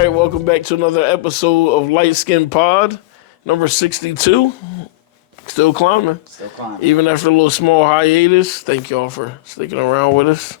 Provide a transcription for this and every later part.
right, welcome back to another episode of Light Skin Pod, number 62. Still climbing. Even after a little small hiatus. Thank y'all for sticking around with us.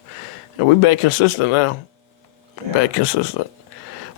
And we're back consistent now. Yeah. Back consistent.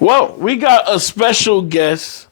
Well, we got a special guest.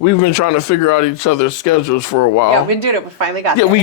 We've been trying to figure out each other's schedules for a while. Yeah, we've been doing it. We finally got there. Yeah, we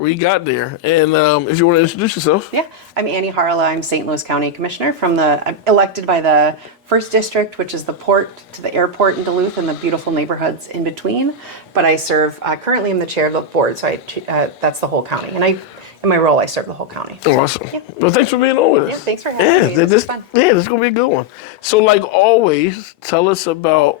got there. And if you want to introduce yourself. Yeah, I'm Annie Harala. I'm St. Louis County Commissioner I'm elected by the 1st District, which is the port to the airport in Duluth and the beautiful neighborhoods in between. But I serve, currently I'm the chair of the board, so that's the whole county. And in my role, I serve the whole county. Oh, awesome. Yeah. Well, thanks for being on with us. Yeah, thanks for having me. This is fun. Yeah, this is going to be a good one. So, like always, tell us about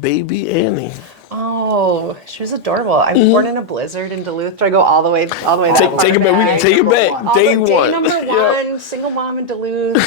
baby Annie. Oh, she was adorable. I was born in a blizzard in Duluth. Do I go all the way that far? Take it back. We can take it back. Day one. Day number one, single mom in Duluth,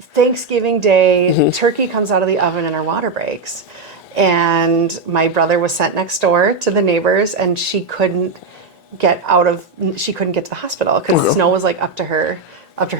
Thanksgiving Day, turkey comes out of the oven and our water breaks. And my brother was sent next door to the neighbors and she couldn't get to the hospital because the snow was like up to her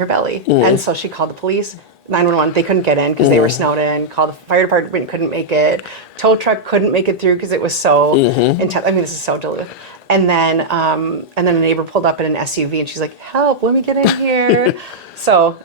belly. And so she called the police. 911, they couldn't get in because they were snowed in. Called the fire department, couldn't make it. Tow truck couldn't make it through because it was so intense. I mean, this is so Duluth. And then a neighbor pulled up in an SUV and she's like, "Help! Let me get in here." So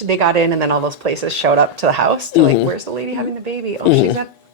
they got in, and then all those places showed up to the house. They're like, "Where's the lady having the baby? Oh,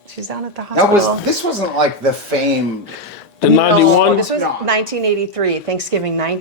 she's down at the hospital." This wasn't like the fame. The 91? This was 1983, Thanksgiving Day,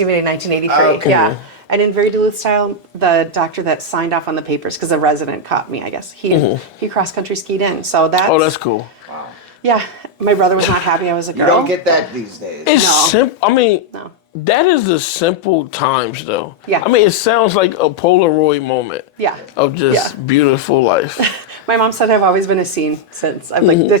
1983. Okay. Yeah. And in very Duluth style, the doctor that signed off on the papers, because a resident caught me, I guess, he cross-country skied in. So that's... Oh, that's cool. Wow. Yeah. My brother was not happy I was a girl. You don't get that these days. It's simple. I mean, No. that is the simple times, though. Yeah. I mean, it sounds like a Polaroid moment. Yeah. Of just beautiful life. My mom said I've always been a scene since. I'm like, that's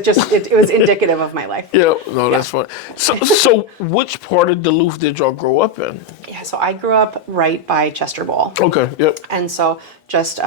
just, it was indicative of my life. Yeah, no, that's fun. So which part of Duluth did y'all grow up in? Yeah, so I grew up right by Chester Bowl. Okay, yep. And so just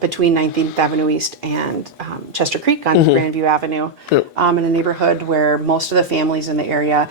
between 19th Avenue East and Chester Creek on Grandview Avenue, in a neighborhood where most of the families in the area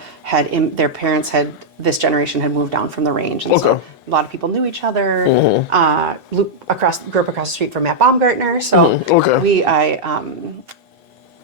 their parents this generation had moved down from the range. And so a lot of people knew each other. Grew up across the street from Matt Baumgartner. So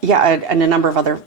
and a number of other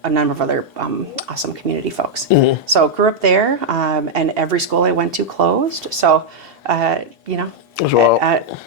awesome community folks. So grew up there, and every school I went to closed. So I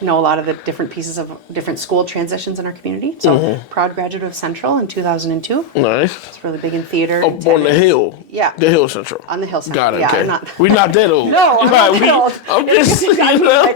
know a lot of the different pieces of different school transitions in our community. So proud graduate of Central in 2002. Nice. It's really big in theater. Up on the hill. Yeah. The Hill Central. On the Hill Central. Got it. Yeah, okay. We're not that old. No, I'm not that old. I'm just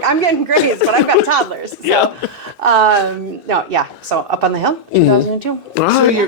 I'm getting grades, but I've got toddlers. So, So up on the hill, 2002. So you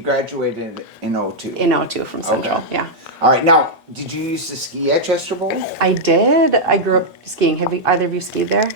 graduated in 02. In 02 from Central. Okay. Yeah. All right. Now, did you used to ski at Chester Bowl? I did. I grew up skiing. Have either of you skied there?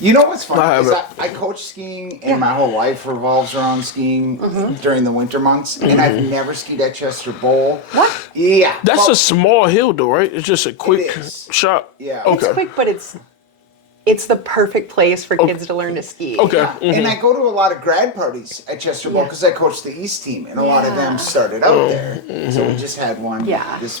You know what's funny is I coach skiing, and my whole life revolves around skiing during the winter months, and I've never skied at Chester Bowl. What? Yeah. That's a small hill, though, right? It's just a quick shot. Yeah. Okay. It's quick, but it's the perfect place for kids to learn to ski. Okay. Yeah. And I go to a lot of grad parties at Chester Bowl because I coach the East team, and a lot of them started out there. So we just had one this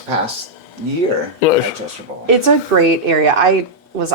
past year at Chester Bowl. It's a great area. I was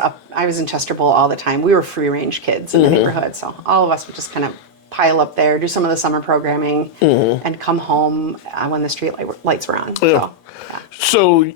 in Chester Bowl all the time. We were free range kids in the neighborhood, so all of us would just kind of pile up there, do some of the summer programming, and come home when the street lights were on. Yeah. So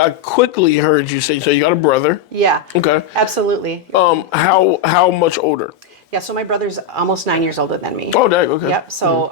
I quickly heard you say, so you got a brother. Yeah. Okay. Absolutely. How much older? Yeah, so my brother's almost 9 years older than me. Oh, dang, okay. Yep. So,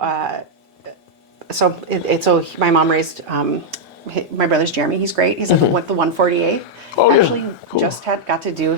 my mom raised my brother's Jeremy. He's great. He's with the 148. Oh, Actually, yeah. Cool. just got to do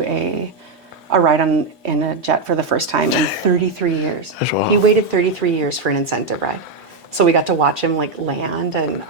a ride in a jet for the first time in 33 years. That's wild. He waited 33 years for an incentive ride. So we got to watch him land, and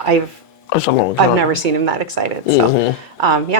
That's a long time. I've never seen him that excited. So,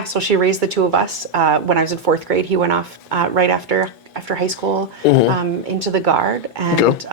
so she raised the two of us. When I was in 4th grade, he went off right after high school into the Guard, and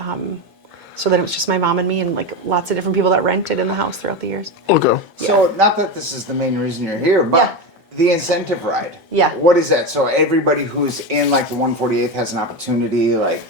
so then it was just my mom and me, and like lots of different people that rented in the house throughout the years. Okay. So not that this is the main reason you're here, but the incentive ride. Yeah. What is that? So everybody who's in like the 148th has an opportunity, like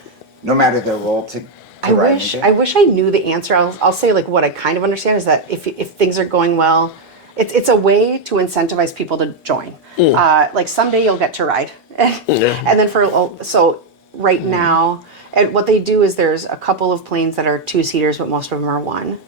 no matter their role, to I wish I knew the answer. I'll say like what I kind of understand is that if things are going well, it's a way to incentivize people to join. Like someday you'll get to ride, and then right now. And what they do is there's a couple of planes that are 2-seaters, but most of them are 1.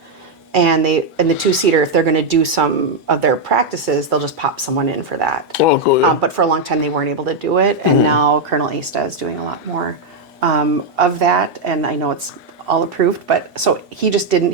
And the 2-seater, if they're going to do some of their practices, they'll just pop someone in for that. Oh, cool. Yeah. But for a long time, they weren't able to do it. And now Colonel Asta is doing a lot more of that. And I know it's all approved. But so he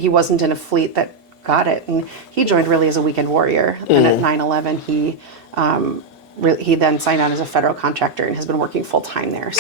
wasn't in a fleet that got it. And he joined really as a weekend warrior. And at 9/11, he then signed on as a federal contractor and has been working full time there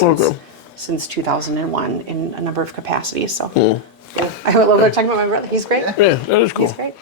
since 2001 in a number of capacities. So yeah, I would love to talk about my brother. He's great. Yeah, that is cool. He's great.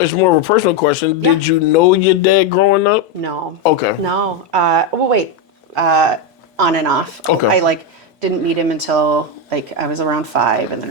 It's more of a personal question. Did you know your dad growing up? No. Okay. No. Well, wait. On and off. Okay. I didn't meet him until I was around 5, and then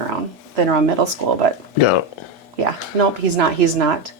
around middle school. But Got it. yeah, nope. He's not.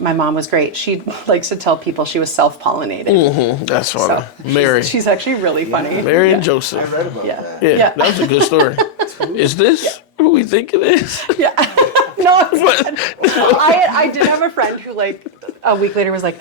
My mom was great. She likes to tell people she was self-pollinated. That's funny. So Mary. She's actually really funny. Mary and I Joseph. read about that. Yeah, that's a good story. Is this who we think it is? Yeah. No, it's not. I did have a friend who a week later was like,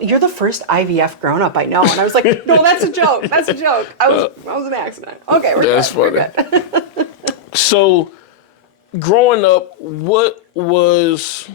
you're the first IVF grown-up I know. And I was like, no, that's a joke. That's a joke. I was an accident. Okay, That's good. funny. So, growing up, what was,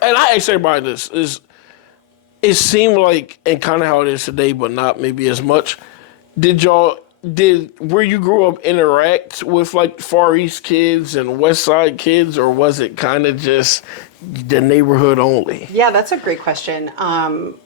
and I ask everybody this, it seemed like, and kind of how it is today, but not maybe as much, where you grew up interact with Far East kids and West Side kids, or was it kind of just the neighborhood only? Yeah, that's a great question.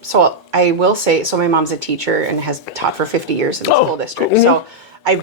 So I will say, my mom's a teacher and has taught for 50 years in the school district. Cool. So I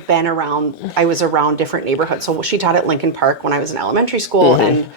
was around different neighborhoods. So she taught at Lincoln Park when I was in elementary school, and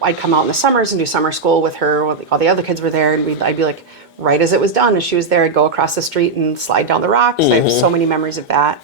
I'd come out in the summers and do summer school with her. All the other kids were there, and I'd be right as it was done, and she was there, I'd go across the street and slide down the rocks. I have so many memories of that.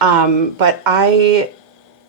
But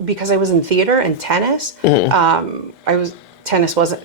because I was in theater and tennis, tennis wasn't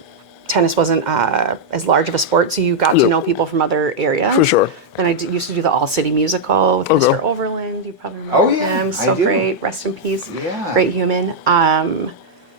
as large of a sport, so you got to know people from other areas. For sure. And I used to do the All City musical with Mr. Overland. You probably remember Oh, yeah, him. So I do. great. Rest in peace. Yeah. Great human.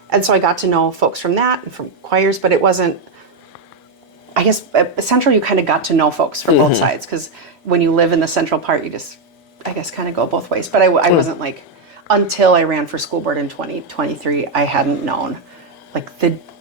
And so I got to know folks from that and from choirs, but it wasn't, I guess, at Central you kind of got to know folks from both sides, because when you live in the central part, you just, I guess, kind of go both ways. But I wasn't until I ran for school board in 2023, I hadn't known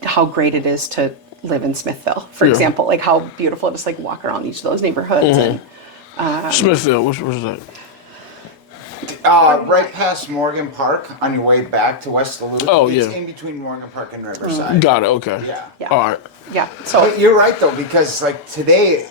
how great it is to live in Smithville, for example, how beautiful it is to walk around each of those neighborhoods. And Smithville, where's that? Right past Morgan Park on your way back to West Duluth. Oh, it's yeah. in between Morgan Park and Riverside. Got it, okay. Yeah. All right. yeah, so But you're right, though, because today,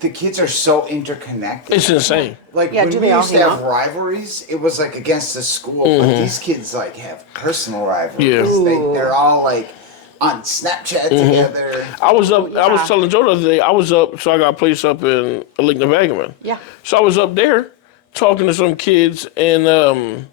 the kids are so interconnected. It's insane. When do we they all used to hang have out? rivalries, it was against the school. But these kids have personal rivalries. Yeah. They're all on Snapchat together. I was telling Joe the other day, I was up, so I got a place up in Lickner-Vagaman. Yeah. So I was up there talking to some kids, and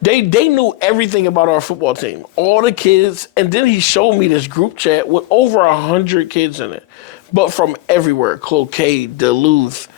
they knew everything about our football team. All the kids, and then he showed me this group chat with over 100 kids in it, but from everywhere, Cloquet, Duluth,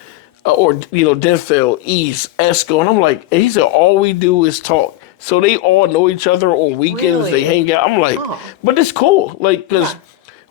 Denfeld, East, Esco, and I'm like, and he said, all we do is talk. So they all know each other on weekends. Really? They hang out. I'm like, but it's cool. Because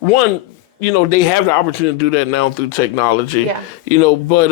one, they have the opportunity to do that now through technology. Yeah. But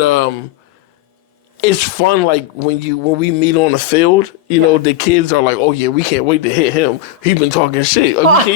it's fun. When we meet on the field, the kids are like, oh yeah, we can't wait to hit him. He's been talking shit. But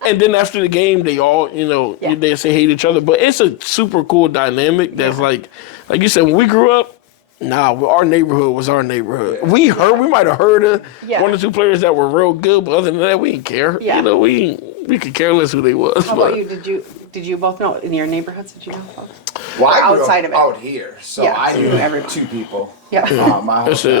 and then after the game, they all, they say hey to each other. But it's a super cool dynamic. That's like you said, when we grew up. Nah, our neighborhood was our neighborhood. We might have heard one or two players that were real good, but other than that, we didn't care. Yeah. We could care less who they was. How about you? Did you both know in your neighborhoods? Did you know folks? Well, I grew outside up of it. out here, so Yeah, I so knew you knew two people. Yeah. My whole That's it.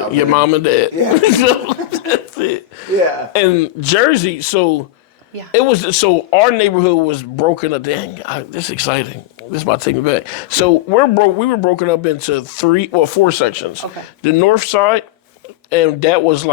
childhood. Your mom and dad. Yeah. So, that's it. Yeah. And Jersey, so Yeah. it was. So our neighborhood was broken up. Dang, this is exciting. This is about to take me back. So we were broken up into 4 sections. Okay. The north side, and that was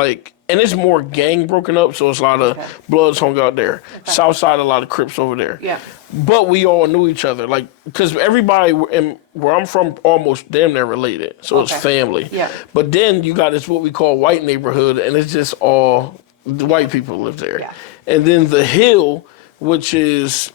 and it's more gang broken up, so it's a lot of Bloods hung out there. Okay. South side, a lot of Crips over there. Yeah. But we all knew each other, because everybody where I'm from almost damn near related, so it's family. Yeah. But then you got this what we call white neighborhood, and it's just all the white people live there. Yeah. And then the hill, which is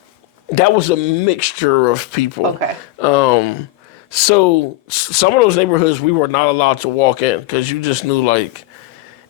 that was a mixture of people. Okay. So some of those neighborhoods we were not allowed to walk in because you just knew like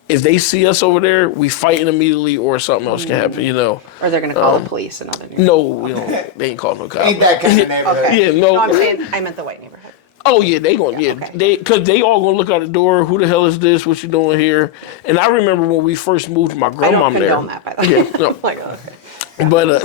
if they see us over there, we fighting immediately or something else can happen, you know. Or they're gonna call the police and other neighborhoods. No, you know, they ain't calling no cops. Ain't that kind of neighborhood. Okay. Yeah, no. No, I'm saying I meant the white neighborhood. Oh yeah, they gonna okay. because they all gonna look out the door. Who the hell is this? What you doing here? And I remember when we first moved my I don't grandmom there. condone that, by the way. Yeah, no. Like, okay. But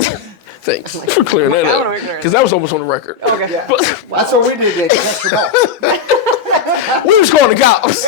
thanks for clearing that I up wanna make sure. because that was almost on the record. Okay. Yeah. But That's what we did at Chester Ball. we was calling the cops.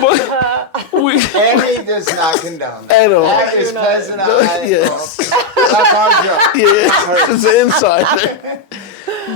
But we. Annie does not condone At all. that. Is Pleasant Island. Yes. That's our joke. Yeah, it's an insider.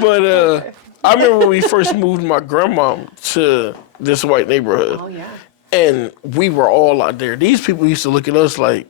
But I remember when we first moved my grandmom to this white neighborhood. Oh yeah. And we were all out there. These people used to look at us like,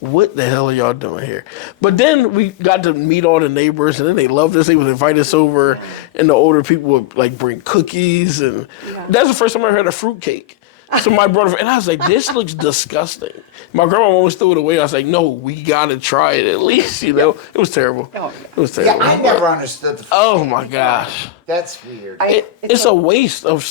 what the hell are y'all doing here? But then we got to meet all the neighbors, and then they loved us. They would invite us over, and the older people would like bring cookies, and that's the first time I heard a fruit cake. So my brother, and I was like, this looks disgusting. My grandma almost threw it away. I was like, no, we gotta try it at least, you know? It was terrible. It was Yeah, terrible. I never understood the. Oh my gosh. That's weird. It's a waste of Is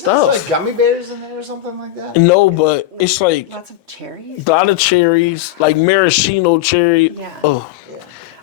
stuff. like gummy bears in there or something like that? No, but it's like Lots of cherries. a lot of cherries, like maraschino cherry. Yeah. Oh,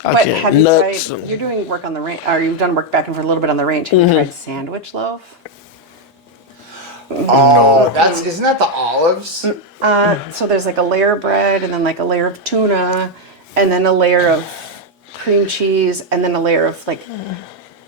I But can't. have you Nuts. tried? You're doing work on the range, or you've done work back and forth a little bit on the range. Have you tried sandwich loaf? Oh, isn't that the olives? So there's like a layer of bread, and then like a layer of tuna, and then a layer of cream cheese, and then a layer of like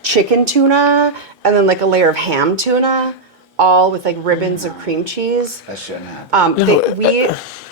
chicken tuna, and then like a layer of ham tuna, all with like ribbons of cream cheese. That shouldn't happen.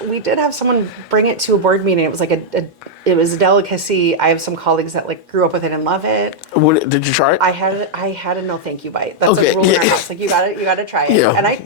We did have someone bring it to a board meeting. It was like it was a delicacy. I have some colleagues that like grew up with it and love it. Did you try it? I had a no thank you bite. That's Okay, a rule in our yeah. house. Like you gotta try it. Yeah. And I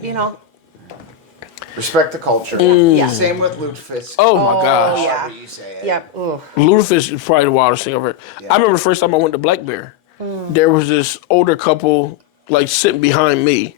Respect the culture. Yeah. Same with lutefisk. Oh my gosh. yeah. However you say it. Yep. Ugh. Lutefisk is probably the wildest thing I've heard. Yeah. I remember the first time I went to Black Bear. There was this older couple like sitting behind me,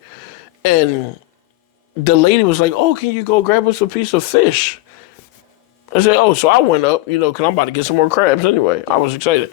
and the lady was like, "Oh, can you go grab us a piece of fish?" I said, "Oh," so I went up, you know, because I'm about to get some more crabs anyway. I was excited.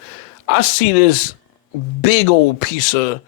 I see this big old piece of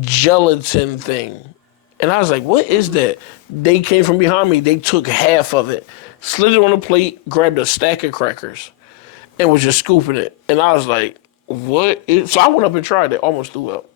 gelatin thing, and I was like, "What is that?" They came from behind me. They took half of it, slid it on a plate, grabbed a stack of crackers, and was just scooping it. And I was like, "What?" So I went up and tried it. Almost threw up.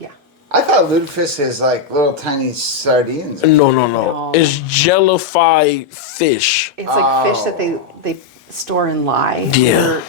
Yeah. I thought lutefisk is like little tiny sardines. No. It's jellified fish. It's like fish that they store in lye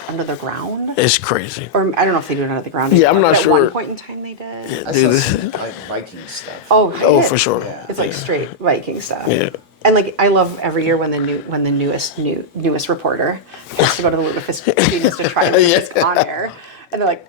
under the ground. It's crazy. Or I don't know if they do it under the ground. Yeah, I'm not but sure. At one point in time they did. I Dude. saw some, like Viking stuff. Oh, For sure. Yeah. It's like straight Viking stuff. Yeah. And like I love every year when the newest reporter has to go to the lutefisk meetings to try lutefisk on air, and they're like,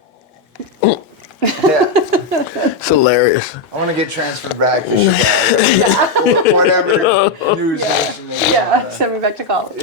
Yeah. It's hilarious. I want to get transferred back to Chicago. Whatever news station they yeah, send me back to college.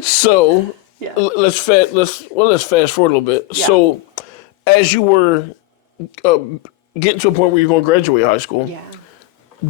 So Yeah. let's fast forward a little bit. Yeah. So as you were getting to a point where you're going to graduate high school, Yeah.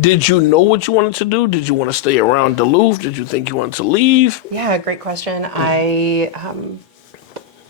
did you know what you wanted to do? Did you want to stay around Duluth? Did you think you wanted to leave? Yeah, great question. I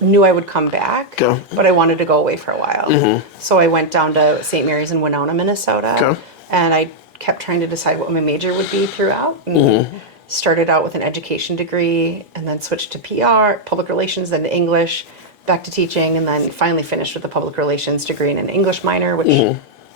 knew I would come back, Okay. but I wanted to go away for a while. So I went down to St. Mary's in Winona, Minnesota, Okay. and I kept trying to decide what my major would be throughout. And started out with an education degree, and then switched to PR, public relations, then to English, back to teaching, and then finally finished with a public relations degree and an English minor, which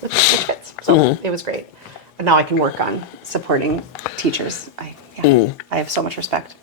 fits. So it was great. And now I can work on supporting teachers. I have so much respect.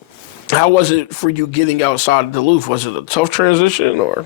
How was it for you getting outside of Duluth? Was it a tough transition or?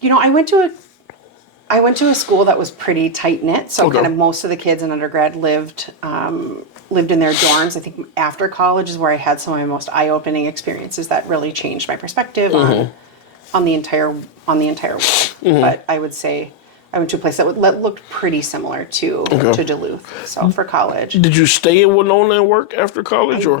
You know, I went to a school that was pretty tight knit. So Okay. kind of most of the kids in undergrad lived in their dorms. I think after college is where I had some of my most eye opening experiences that really changed my perspective on the entire world. But I would say I went to a place that looked pretty similar to Duluth. So for college. Did you stay in Winona and work after college? I or?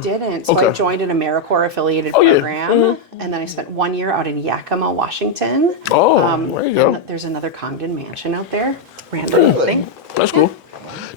didn't. So I joined an AmeriCorps affiliated Oh, yeah. program, and then I spent 1 year out in Yakima, Washington. Oh, there you go. And there's another Congdon mansion out there. Random thing. That's cool.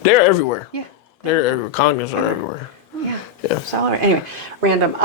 They're everywhere. Yeah. They're everywhere. Congons are everywhere. Yeah. So anyway, random.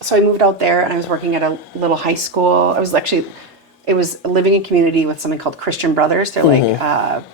So I moved out there, and I was working at a little high school. I was actually it was living in community with something called Christian Brothers. They're like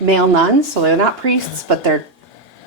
male nuns, so they're not priests, but they're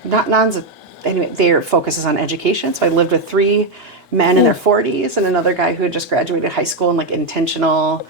not nuns. Anyway, their focus is on education. So I lived with 3 men in their 40s and another guy who had just graduated high school in like an intentional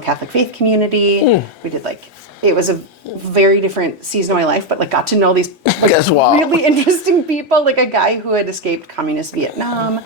Catholic faith community. We did like, it was a very different season of my life, but like got to know these like, really interesting people, like a guy who had escaped communist Vietnam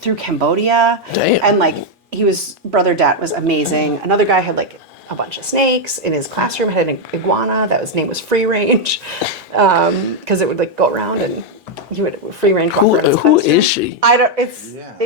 through Cambodia. Damn. And like Brother Dat was amazing. Another guy had like a bunch of snakes in his classroom, had an iguana that name was Free Range because it would like go around and you would free range. Who is she? I don't.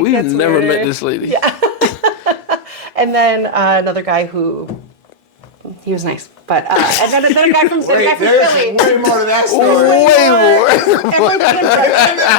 We've never met this lady. Yeah. And then another guy who he was nice, but and then a guy from Philly. Way more to that story. Way more. There's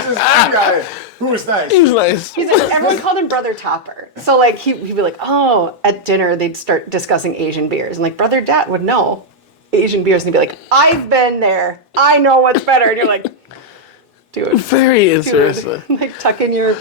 this one guy who was nice. He was nice. Everyone called him Brother Topper. So like he'd be like, oh, at dinner they'd start discussing Asian beers, and like Brother Dat would know Asian beers, and he'd be like, I've been there. I know what's better, and you're like. Dude, very interesting. Like tuck in your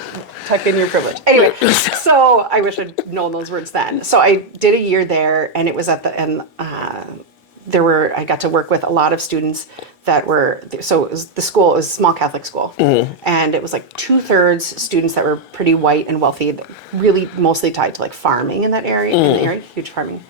privilege. Anyway, so I wish I'd known those words then. So I did a year there, and it was at the end. I got to work with a lot of students that were. So it was it was a small Catholic school, and it was like 2/3 students that were pretty white and wealthy, really mostly tied to like farming in that area. In the area, huge farming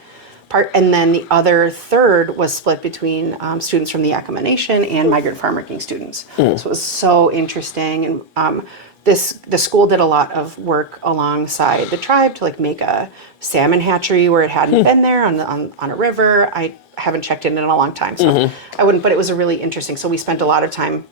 part, and then the other third was split between students from the Yakama Nation and migrant farm working students. So it was so interesting, and the school did a lot of work alongside the tribe to like make a salmon hatchery where it hadn't been there on a river. I haven't checked in a long time, so I wouldn't. But it was a really interesting. So we spent a lot of time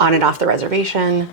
on and off the reservation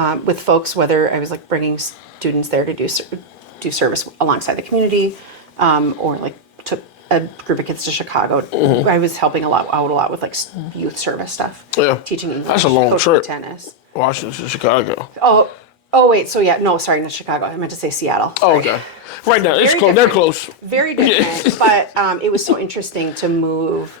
with folks, whether I was like bringing students there to do service alongside the community, or like took a group of kids to Chicago. I was helping out a lot with like youth service stuff. Yeah, teaching English. That's a long trip. Tennis. Washington to Chicago. Oh wait. So yeah, no, sorry, not Chicago. I meant to say Seattle. Sorry. Oh, okay. Right now, it's close. They're close. Very different, but it was so interesting to move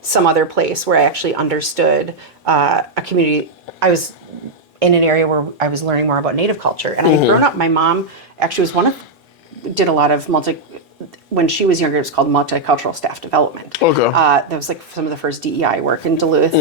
some other place where I actually understood a community. I was in an area where I was learning more about Native culture, and I had grown up. My mom actually was did a lot of when she was younger, it was called multicultural staff development. Okay. That was like some of the first DEI work in Duluth.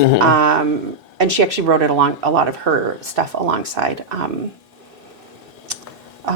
And she actually wrote a lot of her stuff alongside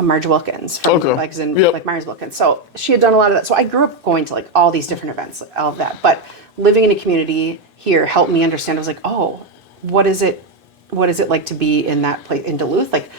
Marge Wilkins from like Myers Wilkins. So she had done a lot of that. So I grew up going to like all these different events, all of that. But living in a community here helped me understand. I was like, oh, what is it like to be in that place in Duluth? Like,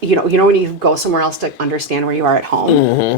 you know when you go somewhere else to understand where you are at home.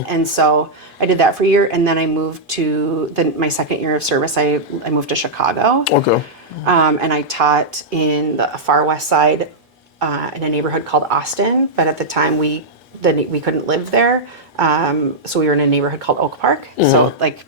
And so I did that for a year, and then I moved to my second year of service. I moved to Chicago. Okay. And I taught in the far west side in a neighborhood called Austin, but at the time we couldn't live there, so we were in a neighborhood called Oak Park. So like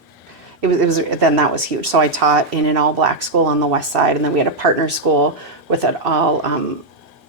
it was then that was huge. So I taught in an all black school on the west side, and then we had a partner school with an all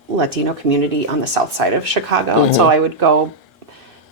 Latino community on the south side of Chicago. And so I would go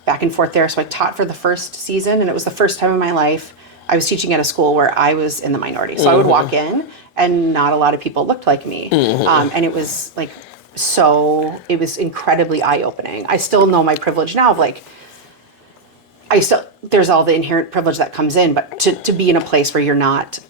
back and forth there. So I taught for the first season, and it was the first time in my life I was teaching at a school where I was in the minority. So I would walk in, and not a lot of people looked like me. And it was like, it was incredibly eye-opening. I still know my privilege now of like, there's all the inherent privilege that comes in, but to be in a place where you're not,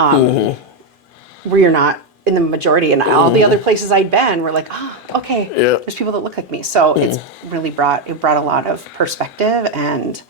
in the majority, and all the other places I'd been were like, oh, okay, there's people that look like me. So it's really brought a lot of perspective. And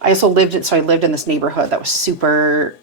I also lived in this neighborhood that was super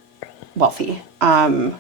wealthy. And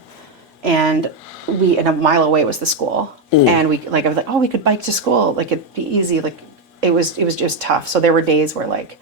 a mile away was the school. And I was like, oh, we could bike to school. Like it'd be easy. Like it was just tough. So there were days where like,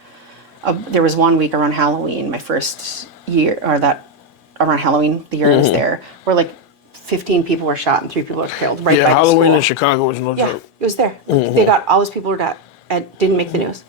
there was 1 week around Halloween, my first year, around Halloween, the year I was there, where like 15 people were shot and 3 people were killed right by the Halloween school. in Chicago was no joke. It was there. They got all those people were dead. It didn't make the news.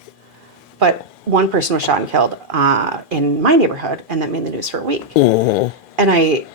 But one person was shot and killed in my neighborhood, and that made the news for a week. And I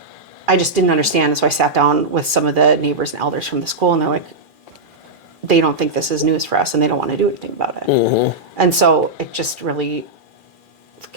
just didn't understand. And so I sat down with some of the neighbors and elders from the school, and they're like, they don't think this is news for us, and they don't want to do anything about it. And so it just really,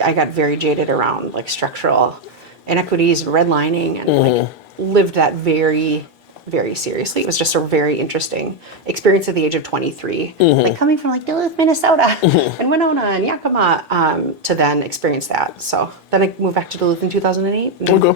I got very jaded around like structural inequities, redlining, and like lived that very very seriously. It was just a very interesting experience at the age of 23, like coming from like Duluth, Minnesota, and Winona and Yakima, to then experience that. So then I moved back to Duluth in 2008 and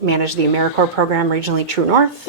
managed the AmeriCorps program regionally True North.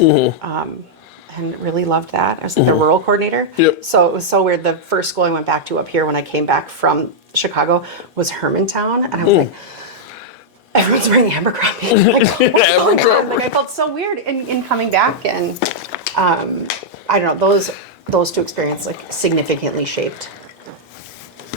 And really loved that. I was like the rural coordinator. Yep. So it was so weird. The first school I went back to up here when I came back from Chicago was Hermantown. And I was like, everyone's wearing Abercrombie. Like, what's going on? Like, I felt so weird in coming back. And I don't know, those two experiences like significantly shaped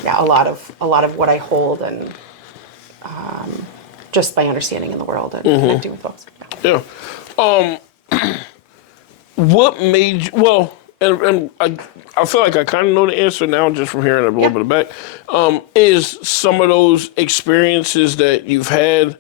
a lot of what I hold and just my understanding in the world and connecting with folks. Yeah. What made you, well, and I feel like I kind of know the answer now just from hearing it a little bit back, is some of those experiences that you've had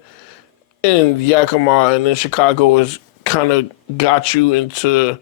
in Yakima and in Chicago has kind of got you into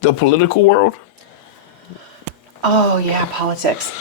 the political world? Oh, yeah, politics.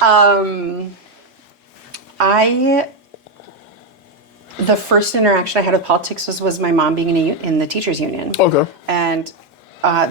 The first interaction I had with politics was my mom being in the teachers union. Okay. And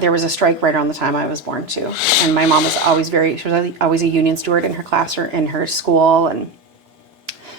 there was a strike right around the time I was born too. And my mom was always always a union steward in her class or in her school. And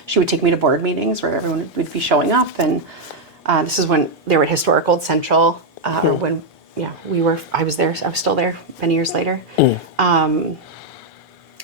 she would take me to board meetings where everyone would be showing up. And this is when they were at Historic Old Central, when, I was still there many years later. And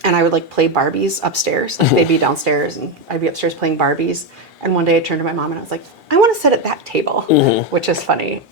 I would like play Barbies upstairs. Like they'd be downstairs and I'd be upstairs playing Barbies. And one day I turned to my mom and I was like, I want to sit at that table, which is funny.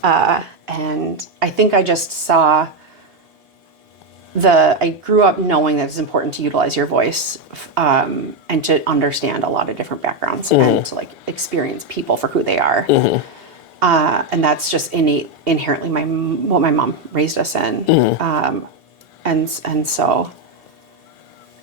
And I think I just saw I grew up knowing that it's important to utilize your voice and to understand a lot of different backgrounds and to like experience people for who they are. And that's just inherently what my mom raised us in. And so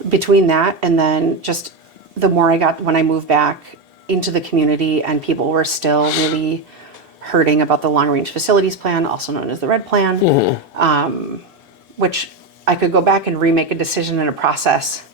between that and then just the more when I moved back into the community and people were still really hurting about the long range facilities plan, also known as the RED plan, which I could go back and remake a decision in a process.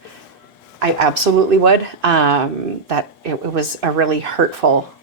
I absolutely would. That it was a really hurtful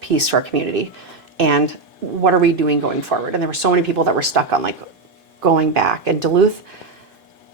piece to our community. And what are we doing going forward? And there were so many people that were stuck on like going back. And Duluth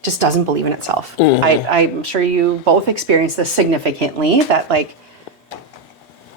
just doesn't believe in itself. I'm sure you both experienced this significantly, that like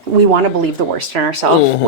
we want to believe the worst in ourselves.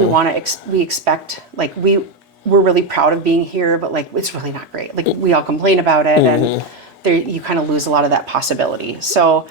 We expect, like we're really proud of being here, but like it's really not great. Like we all complain about it, and you kind of lose a lot of that possibility. So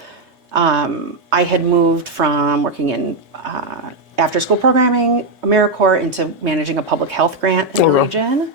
I had moved from working in after school programming, AmeriCorps, into managing a public health grant in the region.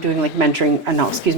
Doing like mentoring,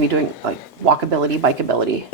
doing like walkability, bikeability.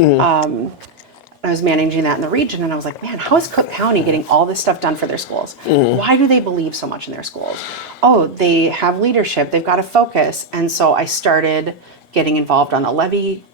I was managing that in the region, and I was like, man, how is Cook County getting all this stuff done for their schools? Why do they believe so much in their schools? Oh, they have leadership, they've got a focus. And so I started getting involved on a levy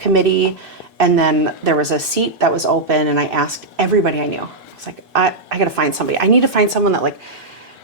committee, and then there was a seat that was open, and I asked everybody I knew. I was like, I gotta find somebody. I need to find someone that like,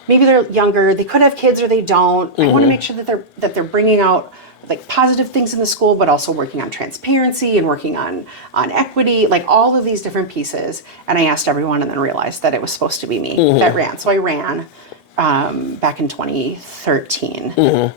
maybe they're younger, they could have kids or they don't. I want to make sure that they're bringing out like positive things in the school, but also working on transparency and working on equity, like all of these different pieces. And I asked everyone and then realized that it was supposed to be me that ran. So I ran back in 2013.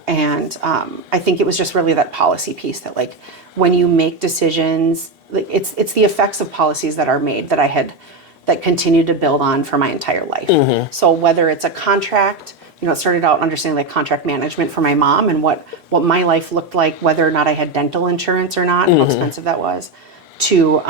And I think it was just really that policy piece that like when you make decisions, like it's the effects of policies that are made that continue to build on for my entire life. So whether it's a contract, it started out understanding like contract management for my mom and what my life looked like, whether or not I had dental insurance or not, how expensive that was, to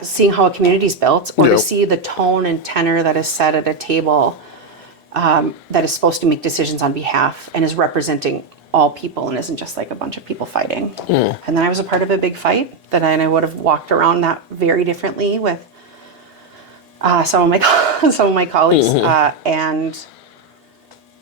seeing how a community's built, or to see the tone and tenor that is set at a table that is supposed to make decisions on behalf and is representing all people and isn't just like a bunch of people fighting. And then I was a part of a big fight that I would have walked around that very differently with some of my colleagues, and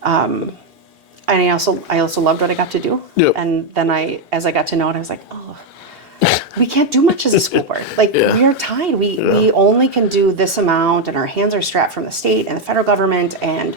I also loved what I got to do. And then as I got to know it, I was like, oh, we can't do much as a school board. Like we are tied. We only can do this amount, and our hands are strapped from the state and the federal government, and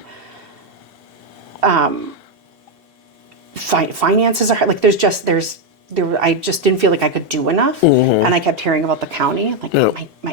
finances are hard. Like I just didn't feel like I could do enough, and I kept hearing about the county. Like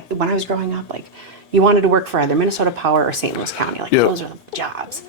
when I was growing up, like you wanted to work for either Minnesota Power or St. Louis County. Like those are the jobs.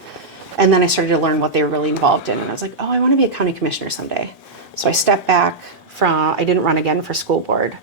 And then I started to learn what they were really involved in. And I was like, oh, I want to be a county commissioner someday. So I stepped back I didn't run again for school board,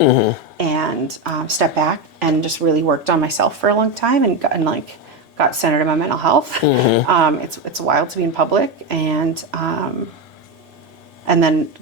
and stepped back and just really worked on myself for a long time and got centered in my mental health. It's wild to be in public, and then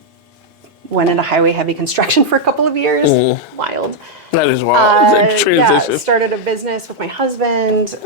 went into highway heavy construction for a couple of years. Wild. That is wild. Transition. Yeah, started a business with my husband,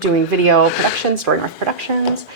doing video production, Story North Productions.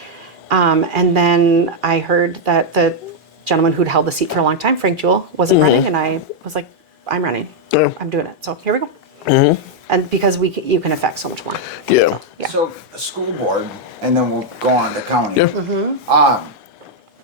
And then I heard that the gentleman who'd held the seat for a long time, Frank Jewell, wasn't running, and I was like, I'm running. Yeah. I'm doing it. So here we go. And because you can affect so much more. Yeah. So school board, and then we'll go on to county. Yeah.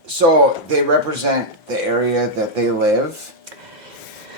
So they represent the area that they live.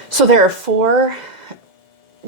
So there are 4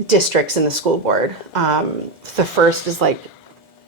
districts in the school board. The first is like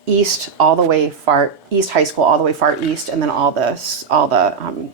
east all the way far east high school all the way far east, and then all the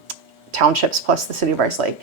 townships plus the city of Rice Lake.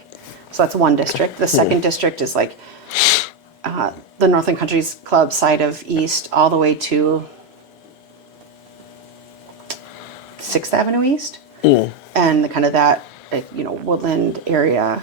So that's one district. The second district is like the Northern Countries Club side of east all the way to 6th Avenue East, and the kind of that Woodland area.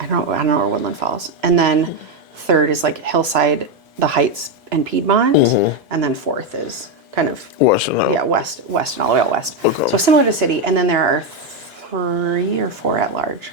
I don't know where Woodland falls. And then third is like Hillside, the Heights, and Piedmont, and then fourth is kind of West and west and all the way out west. Okay. So similar to city, and then there are 3 or 4 at large.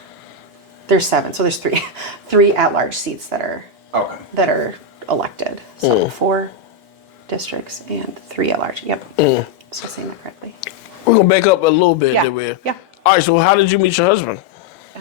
There's 7, so there's 3 at large seats that are elected. So 4 districts and 3 at large. Yep. So saying that correctly. We're gonna back up a little bit. Yeah. There, Yeah. All right. So how did you meet your husband?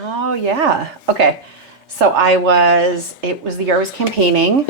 Oh yeah. Okay. So it was the year I was campaigning,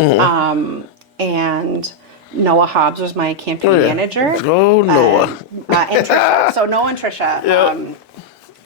and Noah Hobbs was my campaign manager. Oh, Noah. And Trisha. So Noah and Trisha. Yeah.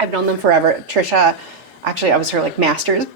I've known them forever. Trisha, actually, I was her master's.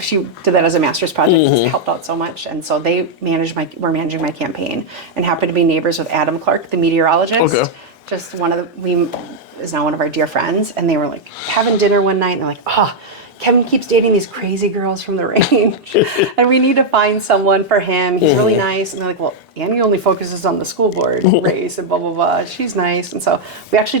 She did that as a master's project. It's helped out so much, and so they were managing my campaign, and happened to be neighbors with Adam Clark, the meteorologist. Okay. Just is now one of our dear friends, and they were like having dinner one night, and they're like, oh, Kevin keeps dating these crazy girls from the range, and we need to find someone for him. He's really nice. And they're like, well, Annie only focuses on the school board race and blah, blah, blah. She's nice. And so we actually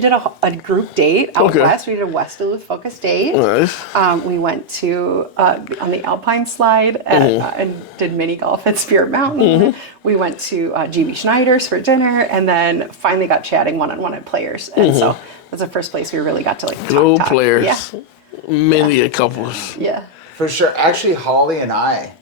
did a group date out west. We did a West Duluth focused date. Nice. We went to, on the Alpine slide and did mini golf at Spirit Mountain. We went to G.B. Schneider's for dinner, and then finally got chatting one-on-one at Players. And so that's the first place we really got to talk. Players. Yeah. Many a couples. Yeah. For sure. Actually, Holly and I,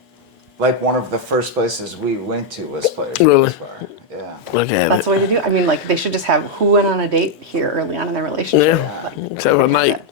one of the first places we went to was Players. Really? Yeah. Look at That's the way to do it. I mean, they should just have who went on a date here early on in their relationship. Yeah. Let's have a night.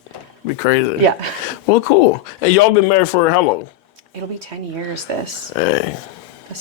Be crazy. Yeah. Well, cool. And y'all been married for how long? It'll be 10 years this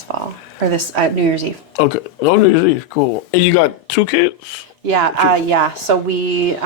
fall. Or this New Year's Eve. Okay. Oh, New Year's Eve. Cool. And you got 2 kids? Yeah. So we...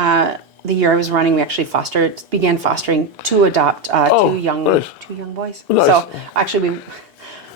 the year I was running, we actually began fostering to adopt 2 young boys. Nice. So actually,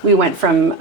we went from.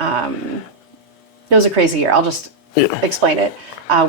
It was a crazy year. I'll just explain it.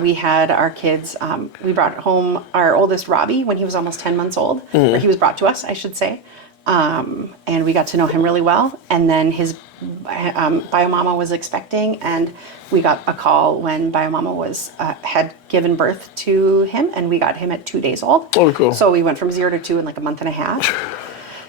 We had our kids. We brought home our oldest Robbie when he was almost 10 months old, or he was brought to us, I should say, and we got to know him really well. And then his biomama was expecting, and we got a call when biomama had given birth to him, and we got him at 2 days old. Oh, cool. So we went from 0 to 2 in a month and a half.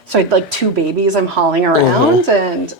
So I had 2 babies I'm hauling around, and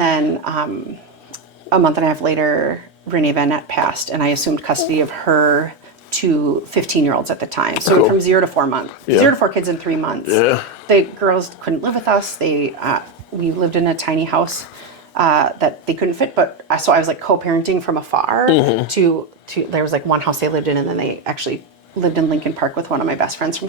then a month and a half later, Renee Van Nett passed, and I assumed custody of her 2 15-year-olds at the time. So we went from 0 to 4 months. 0 to 4 kids in 3 months. Yeah. The girls couldn't live with us. We lived in a tiny house that they couldn't fit, but so I was co-parenting from afar. To there was one house they lived in, and then they actually lived in Lincoln Park with one of my best friends from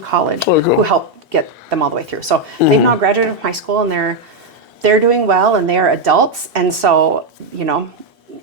college, who helped get them all the way through. So they've now graduated from high school, and they're doing well, and they are adults, and so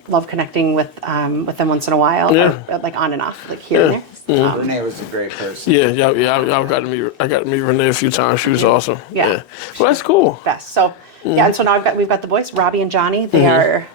love connecting with them once in a while, or, on and off, here and there. Renee was a great person. Yeah. I got to meet Renee a few times. She was awesome. Yeah. Well, that's cool. Best. So and so now we've got the boys, Robbie and Johnny. They are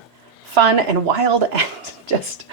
fun and wild, and just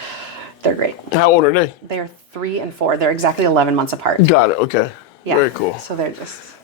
they're great. How old are they? They're 3 and 4. They're exactly 11 months apart. Got it. Okay. Yeah. Very cool. So they're just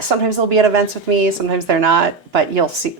sometimes they'll be at events with me, sometimes they're not, but you'll see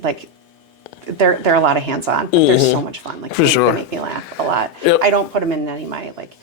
they're a lot of hands-on, but they're so much fun. Like, For sure. They make me laugh a lot. Yep. I don't put them in any of my like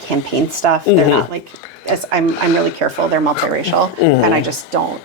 campaign stuff. They're not like, as I'm really careful. They're multiracial, and I just don't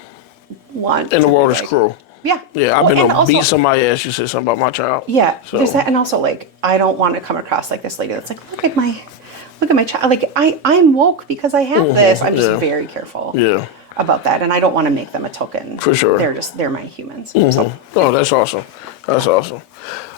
want. And the world is like, cruel. Yeah. Yeah, I've been and to also, beat somebody ass. You said something about my child. Yeah, So. there's that, and also like I don't want to come across like this lady that's like, look at my child. Like I'm woke because I have this. I'm just very careful. Yeah. About that, and I don't want to make them a token. For sure. They're my humans. So. Oh, that's awesome. That's awesome.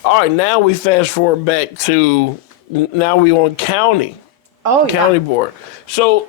All right, now we fast forward back to now we on county board. So,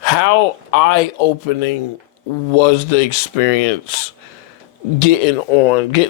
how eye-opening was the experience getting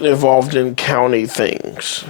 involved in county things?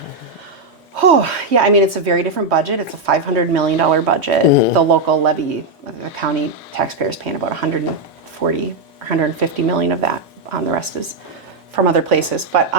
Oh, yeah, I mean, it's a very different budget. It's a $500 million budget. The local levy, the county taxpayers paying about 140, 150 million of that. The rest is from other places. But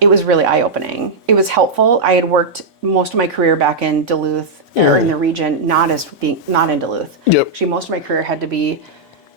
it was really eye-opening. It was helpful. I had worked most of my career back in Duluth, or in the region, not in Duluth. Yep. Actually, most of my career had to be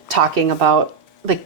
talking about, like,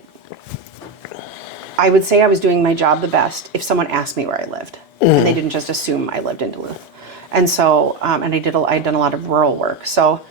I would say I was doing my job the best if someone asked me where I lived. And they didn't just assume I lived in Duluth. And so, and I'd done a lot of rural work. So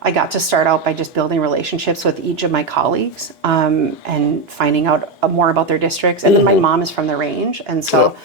I got to start out by just building relationships with each of my colleagues and finding out more about their districts. And then my mom is from the range. And so,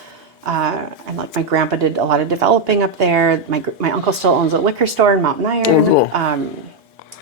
and like my grandpa did a lot of developing up there. My uncle still owns a liquor store in Mountain Iron. Oh, cool.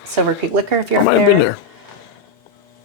Silver Creek Liquor, if you're I up might there. have been there.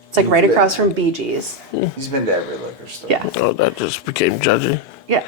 It's like right across from BG's. He's been to every liquor store. Yeah. Oh, that just became judgy. Yeah.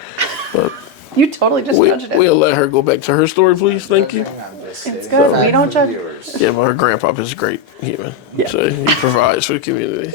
But You totally just judged it. we'll let her go back to her story, please. Thank you. It's good. We don't judge. Yeah, but her grandpop is a great human. Yeah. So he provides for the community.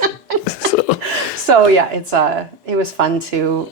So yeah, it was fun to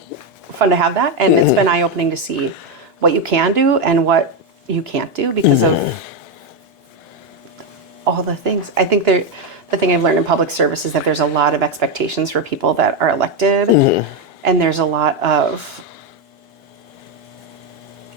have that, and it's been eye-opening to see what you can do and what you can't do because of all the things. I think the thing I've learned in public service is that there's a lot of expectations for people that are elected, and there's a lot of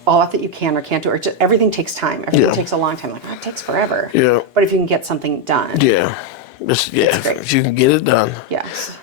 all that you can or can't do, or just, everything takes time. Everything takes a long time. Like, it takes forever. Yeah. But if you can get something done. Yeah. It's great. If you can get it done. Yes.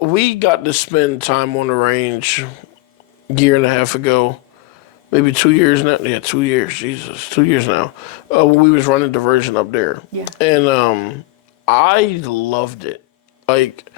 We got to spend time on the range a year and a half ago, maybe 2 years now. Yeah, 2 years. Jesus, 2 years now. When we was running diversion up there. Yeah. And I loved it. Like,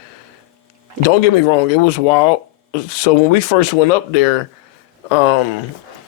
don't get me wrong, it was wild. So when we first went up there,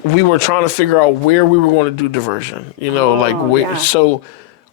we were trying to figure out where we were going to do diversion. You know, yeah. So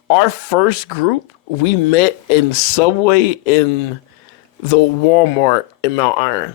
our first group, we met in Subway in the Walmart in Mount Iron.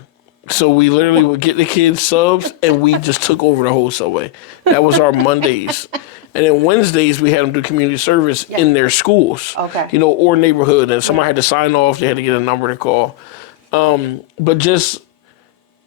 So we literally would get the kids subs, and we just took over the whole Subway. That was our Mondays. And then Wednesdays, we had them do community service in their schools. Okay. You know, or neighborhood. And somebody had to sign off. They had to get a number to call. But just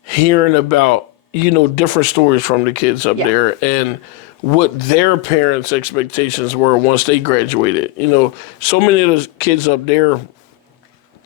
hearing about, you know, different stories from the kids up there and what their parents' expectations were once they graduated. You know, so many of the kids up there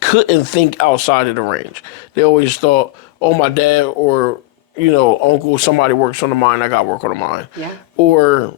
couldn't think outside of the range. They always thought, oh, my dad or, you know, uncle, somebody works on the mine, I got to work on the mine. Yeah. Or,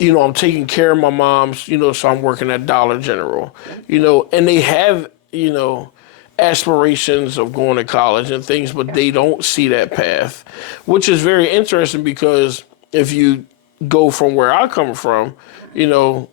you know, I'm taking care of my mom's, you know, so I'm working at Dollar General. You know, and they have, you know, aspirations of going to college and things, but they don't see that path, which is very interesting because if you go from where I come from, you know,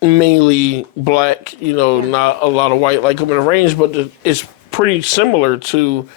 mainly black, you know, not a lot of white like up in the range, but it's pretty similar to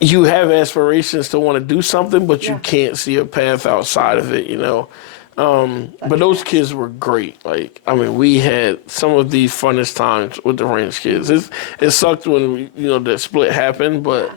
you have aspirations to want to do something, but you can't see a path outside of it, you know. But those kids were great. Like, I mean, we had some of the funnest times with the range kids. It sucked when, you know, that split happened, but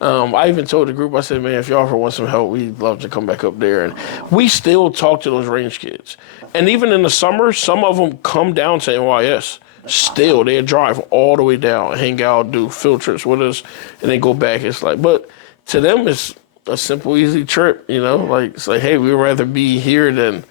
I even told the group, I said, man, if y'all ever want some help, we'd love to come back up there. And we still talk to those range kids. And even in the summer, some of them come down to NYS. Still, they drive all the way down, hang out, do field trips with us, and then go back. It's like, but to them, it's a simple, easy trip, you know? Like, it's like, hey, we'd rather be here than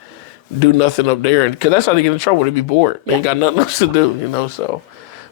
do nothing up there. And because that's how they get in trouble. They be bored. They ain't got nothing else to do, you know? So,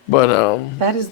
but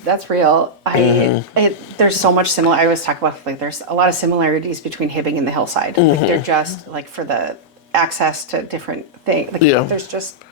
that's real. There's so much similar. I always talk about, like, there's a lot of similarities between Hibbing and the Hillside. Like, they're just, like, for the access to different things. Like, there's just,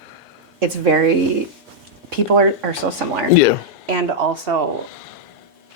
it's very, people are so similar. Yeah. And also,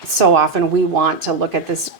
so often we want to look at this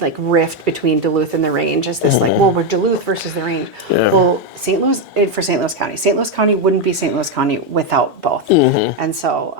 like rift between Duluth and the Range as this like, well, we're Duluth versus the Range. Yeah. Well, St. Louis County. St. Louis County wouldn't be St. Louis County without both. And so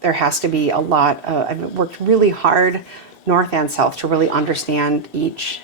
there has to be a lot of, I've worked really hard, north and south, to really understand each.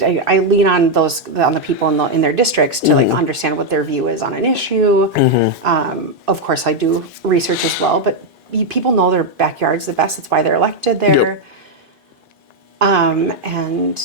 I lean on the people in their districts to like understand what their view is on an issue. Of course, I do research as well, but people know their backyards the best. That's why they're elected there. Yep. And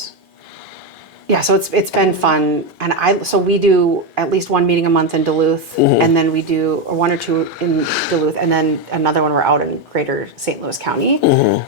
yeah, so it's been fun. And so we do at least one meeting a month in Duluth, and then we do one or two in Duluth, and then another one we're out in Greater St. Louis County.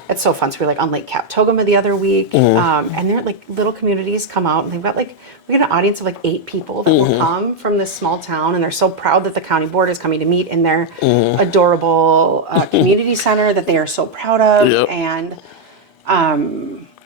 It's so fun. So we're like on Lake Captogama the other week, and they're like little communities come out, and they've got like, we got an audience of like 8 people that will come from this small town, and they're so proud that the county board is coming to meet in their adorable community center that they are so proud of. Yep. And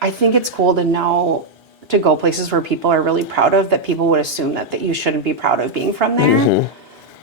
I think it's cool to go places where people are really proud of, that people would assume that you shouldn't be proud of being from there.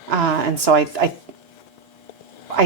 And so I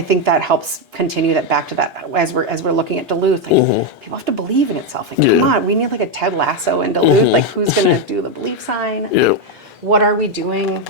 think that helps continue that back to that as we're looking at Duluth. Like, people have to believe in itself. Like, come on, we need like a Ted Lasso in Duluth. Like, who's gonna do the believe sign? Yep. What are we doing?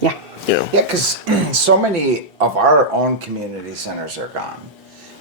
Yeah. Yeah. Yeah, because so many of our own community centers are gone.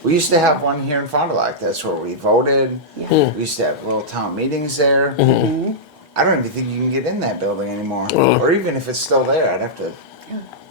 We used to have one here in Fond du Lac. That's where we voted. Yeah. We used to have little town meetings there. I don't even think you can get in that building anymore. Or even if it's still there, I'd have to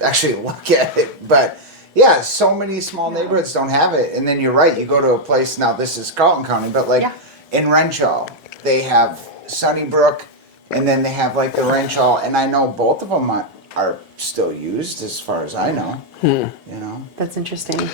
actually look at it. But yeah, so many small neighborhoods don't have it. And then you're right, you go to a place, now this is Carleton County, but like in Renshaw, they have Sunnybrook, and then they have like the Renshaw, and I know both of them are still used as far as I know. You know? That's interesting.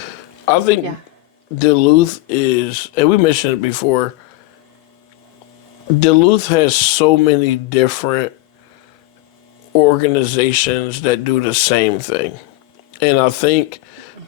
I think Duluth is, and we mentioned it before, Duluth has so many different organizations that do the same thing. And I think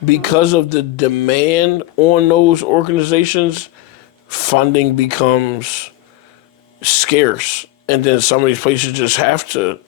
because of the demand on those organizations, funding becomes scarce. And then some of these places just have to,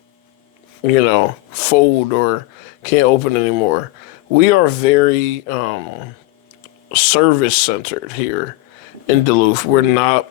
fold or can't open anymore. We are very service centered here in Duluth. We're not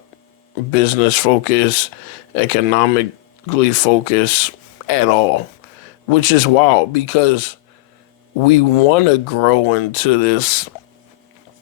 business focused, economically focused at all, which is wild because we want to grow into this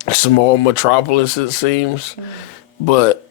small metropolis, it seems, but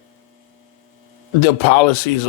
the policies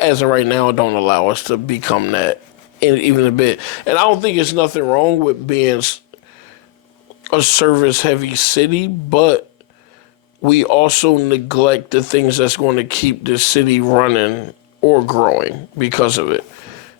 as of right now don't allow us to become that even a bit. And I don't think there's nothing wrong with being a service-heavy city, but we also neglect the things that's going to keep the city running or growing because of it.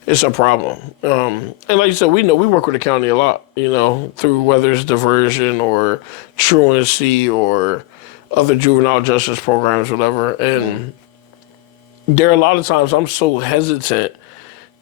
It's a problem. And like you said, we work with the county a lot, through whether it's diversion or truancy or other juvenile justice programs, whatever. And there are a lot of times I'm so hesitant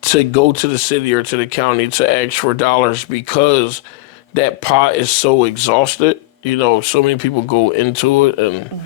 to go to the city or to the county to ask for dollars because that pot is so exhausted, so many people go into it. And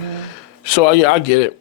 so, I get it,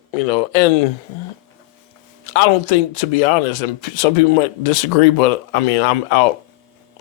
and I don't think, to be honest, and some people might disagree, but I mean, I'm out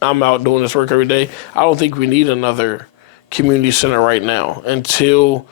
doing this work every day. I don't think we need another community center right now until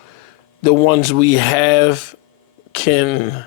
the ones we have can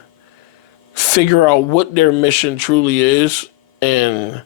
figure out what their mission truly is and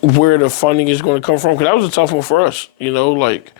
where the funding is going to come from. Because that was a tough one for us, like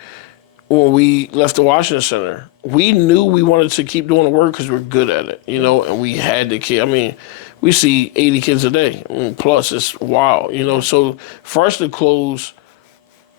when we left the Washington Center, we knew we wanted to keep doing the work because we're good at it, and we had to keep. I mean, we see 80 kids a day, plus it's wild, So for us to close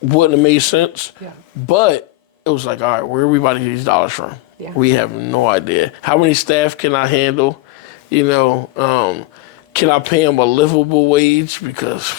wouldn't have made sense, but it was like, all right, where are we about to get these dollars from? Yeah. We have no idea. How many staff can I handle? Can I pay them a livable wage? Because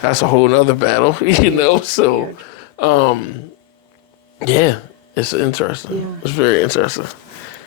that's a whole other battle, So, it's interesting. Yeah. It's very interesting.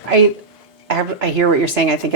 I hear what you're saying. I think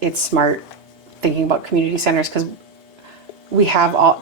it's smart thinking about community centers because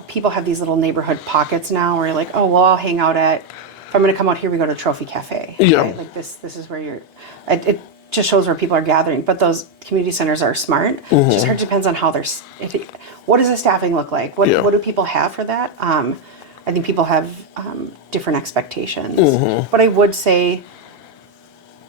people have these little neighborhood pockets now where you're like, oh well, I'll hang out at. If I'm going to come out here, we go to Trophy Cafe. Yeah. Right? Like this is where it just shows where people are gathering. But those community centers are smart. It just depends on how what does the staffing look like? What do people have for that? I think people have different expectations. But I would say,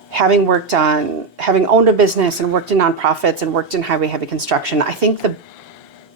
having owned a business and worked in nonprofits and worked in highway heavy construction, I think the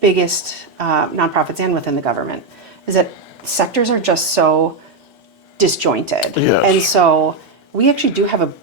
biggest nonprofits and within the government is that sectors are just so disjointed. Yes. And so we actually do have a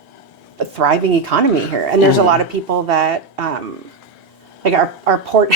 thriving economy here. And there's a lot of people that, like our port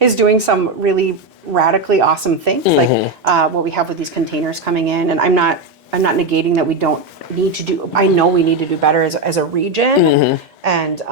is doing some really radically awesome things, like what we have with these containers coming in. And I'm not negating that we don't need to do. I know we need to do better as a region, and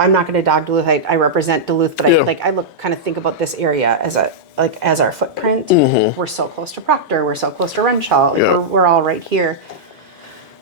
I'm not going to dog Duluth. I represent Duluth, but I think about this area as our footprint. We're so close to Proctor. We're so close to Renshaw. Like we're all right here,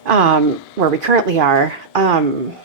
where we currently are. I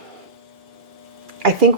think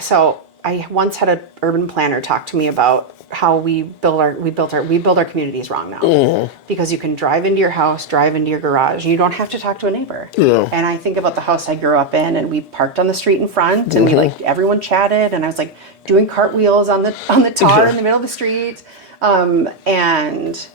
so I once had an urban planner talk to me about how we build our communities wrong now, because you can drive into your house, drive into your garage, and you don't have to talk to a neighbor. And I think about the house I grew up in, and we parked on the street in front, and everyone chatted, and I was like doing cartwheels on the tar in the middle of the street, and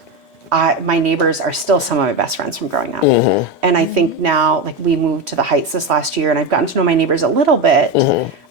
my neighbors are still some of my best friends from growing up. And I think now, like, we moved to the Heights this last year, and I've gotten to know my neighbors a little bit.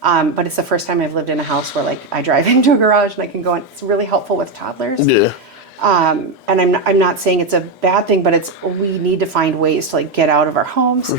But it's the first time I've lived in a house where, like, I drive into a garage and I can go in. It's really helpful with toddlers. And I'm not saying it's a bad thing, but we need to find ways to, like, get out of our homes,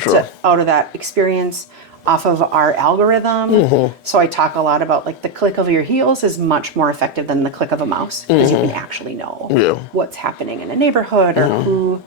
out of that experience, off of our algorithm. So I talk a lot about, like, the click of your heels is much more effective than the click of a mouse, because you can actually know what's happening in a neighborhood or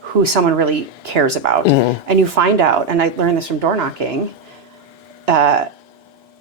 who someone really cares about. And you find out, and I learned this from door knocking,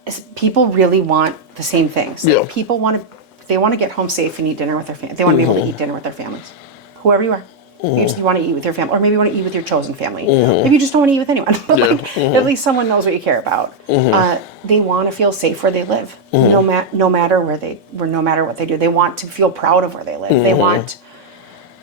is people really want the same things. People want to get home safe and eat dinner with their family. They want to be able to eat dinner with their families, whoever you are. You want to eat with your family, or maybe you want to eat with your chosen family. Maybe you just don't want to eat with anyone. But at least someone knows what you care about. They want to feel safe where they live, no matter what they do. They want to feel proud of where they live. They want.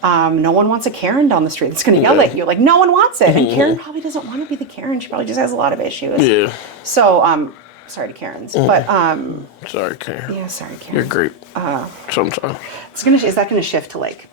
No one wants a Karen down the street that's going to yell at you. Like, no one wants it. And Karen probably doesn't want to be the Karen. She probably just has a lot of issues. So, sorry to Karens, but sorry, Karen. Yeah, sorry, Karen. You're great. Sometimes is that going to shift to, like,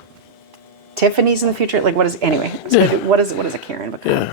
Tiffany's in the future? Like, what is a Karen become?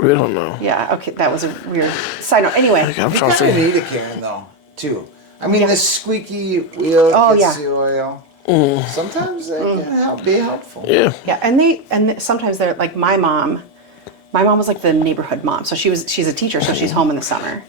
We don't know. Yeah. Okay, that was a weird side note. Anyway, I'm You trying kind of to need a Karen though, too. I mean, the squeaky wheel gets the oil. Sometimes they can be helpful. Yeah, and sometimes they're like my mom. My mom was like the neighborhood mom, so she's a teacher, so she's home in the summer.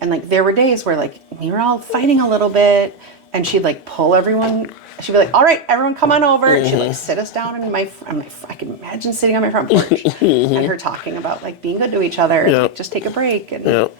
And, like, there were days where, like, we were all fighting a little bit, and she'd, like, pull everyone. She'd be like, "All right, everyone, come on over." And she'd, like, sit us down in I can imagine sitting on my front porch and her talking about, like, being good to each other, and, like, just take a break, and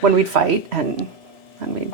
when we'd fight, and we'd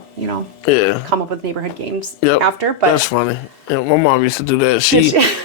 come up with neighborhood games after. But that's funny. My mom used to do that.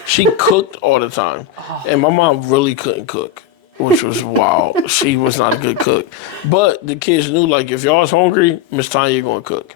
She cooked all the time, and my mom really couldn't cook, which was wild. She was not a good cook, but the kids knew, like, if y'all was hungry, Miss Tanya gonna cook,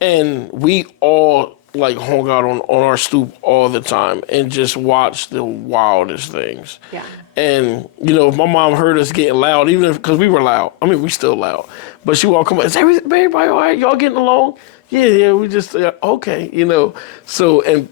and we all, like, hung out on our stoop all the time and just watched the wildest things. And, if my mom heard us getting loud, even because we were loud, I mean, we still loud, but she would come up, "Is everybody all right? Y'all getting along?" Yeah, we just, okay, So, and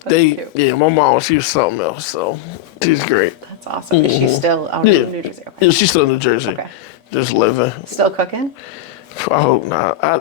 my mom, she was something else, so she's great. That's awesome. Is she still out in New Jersey? Okay. Yeah, she's still in New Jersey. Okay. Just living. Still cooking? I hope not. I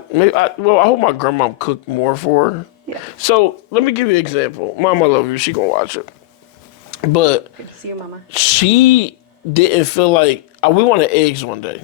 hope my grandma cooked more for her. Yeah. So let me give you an example. Mom, I love you. She gonna watch it. But good to see you, Mama. She didn't feel like we wanted eggs one day,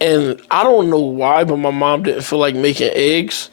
and I don't know why, but my mom didn't feel like making eggs,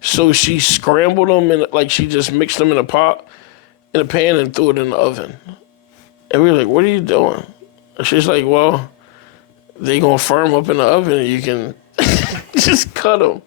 so she scrambled them and, like, she just mixed them in a pot, in a pan, and threw it in the oven. And we were like, "What are you doing?" And she's like, "Well, they gonna firm up in the oven, and you can just cut them."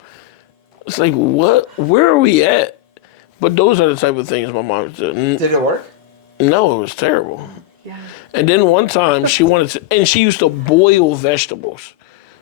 It's like, what? Where are we at? But those are the type of things my mom did. Did it work? No, it was terrible. Yeah. And then one time she wanted to, and she used to boil vegetables.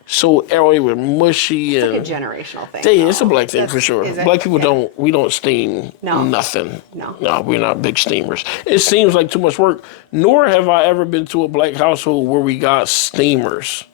So everything was mushy. It's and like a generational thing. It's a black thing for sure. Black people we don't steam nothing. No, we're not big steamers. It seems like too much work. Nor have I ever been to a black household where we got steamers.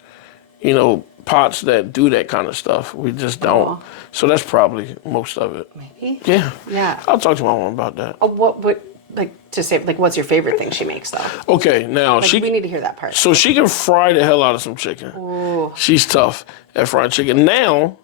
Pots that do that kind of stuff. We just don't. So that's probably most of it. Maybe. Yeah. Yeah. I'll talk to my mom about that. What like to say like what's your favorite thing she makes though? Okay, now Like, we need to hear that part. so she can fry the hell out of some chicken. Ooh. She's tough at fried chicken. Now,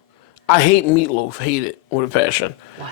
I hate meatloaf. Hate it with a passion. What?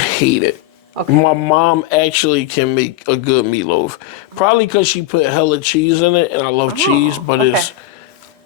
Hate it. Okay. My mom actually can make a good meatloaf. Probably because she put hella cheese in it, and I love cheese, but okay. it's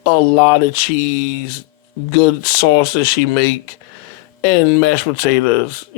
a lot of cheese, good sauce that she make, and mashed potatoes,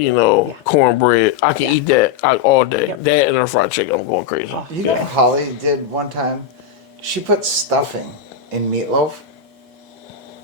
cornbread. I can eat that all day. Yep. That and her fried chicken, I'm going crazy. You know what Holly did one time? She put stuffing in meatloaf.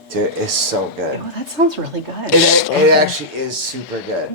Dude, it's so good. Oh, that sounds really good. It actually is super good.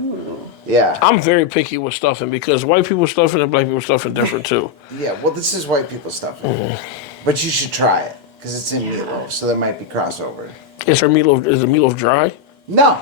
Yeah. I'm very picky with stuffing because white people stuffing and black people stuffing different too. Yeah, well, this is white people stuffing. But you should try it because it's in meatloaf, so there might be crossover. Is the meatloaf dry? No,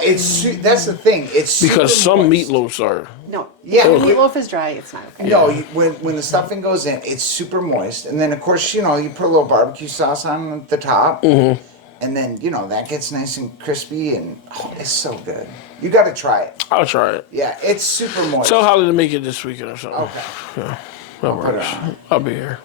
it's that's the thing. It's Because super some moist. meatloafs are. No. Yeah. When meatloaf is dry, it's not okay. No, when the stuffing goes in, it's super moist, and then of course you put a little barbecue sauce on the top, and then that gets nice and crispy, and it's so good. You got to try it. I'll try it. Yeah, it's super moist. Tell Holly to make it this weekend or something. Okay. Yeah, that put it works. on. I'll be here.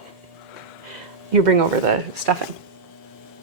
You bring over the stuffing.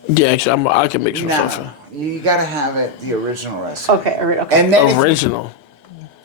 Yeah, actually, I can make some stuffing. No, you got to have it the original recipe. Okay, okay. And then Original.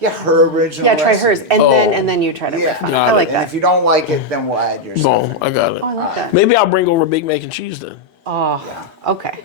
her original. yeah, try recipe. hers, and then you try to riff on it. Got I it. like And that. if you don't like it, then we'll add your stuff. Boom, I got it. Oh, I like that. Maybe I'll bring over baked mac and cheese then. Oh, okay.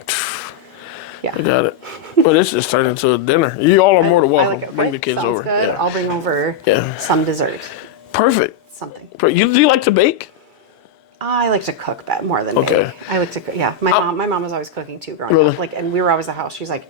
Yeah. I got it. But this just turned into a dinner. You all are more than I welcome. like it. Bring the kids Sounds over. Good. Yeah. I'll bring over Yeah. some dessert, Perfect. something. Do you like to bake? I like to cook more than Okay. bake. I like to cook. Yeah, my mom was always cooking too growing Really? up. Like, and we were always the house. She's like,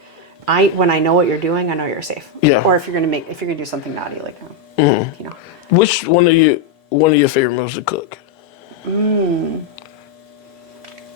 when I know what you're doing, I know you're safe. Yeah. Or if you're gonna do something naughty, like, Which one of your favorite meals to cook?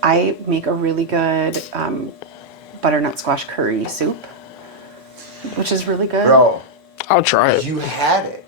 I make a really good butternut squash curry soup, which is really good. Bro, I'll try it. you had it.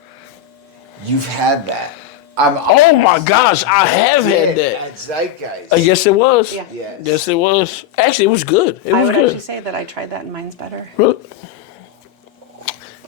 You've had that. Oh my gosh, I have had that. At Zeitgeist. Yes, it was. Yeah. Yes. Yes, it was. Actually, it was good. It I was would good. actually say that I tried that and mine's better. Really?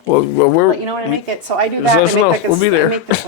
Well, we're. But you know what? I make it. So I do Just that. let us I know. make We'll be there. I make this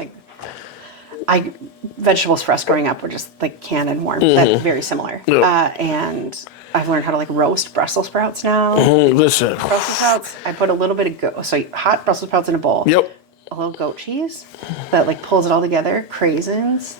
vegetables for us growing up were just like canned and warm. That's very similar. Yeah. And I've learned how to like roast Brussels sprouts now. Listen. Brussels sprouts. I put a little bit of hot Brussels sprouts in a bowl. Yep. A little goat cheese that like pulls it all together. Craisins,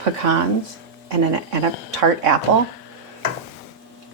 pecans, and a tart apple.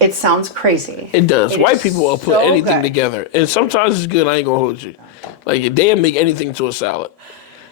It sounds crazy. It does. It White is people will put so anything good. together, and sometimes it's good. I ain't gonna hold you. Like they'll make anything to a salad.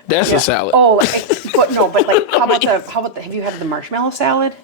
That's a salad. Oh, but like, how about have you had the marshmallow salad?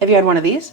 Have you had one of these?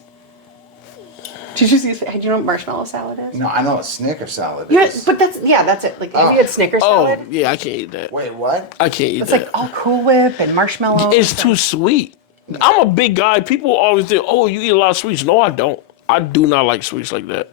Did you see? Do you know what marshmallow salad is? No, I know what Snicker salad Yeah, is. but that's it. Like, have you had Snicker Oh, salad? yeah, I can't eat that. Wait, what? I can't eat It's that. like all Cool Whip and marshmallow. It's too sweet. I'm a big guy. People always think, "Oh, you eat a lot of sweets." No, I don't. I do not like sweets like that.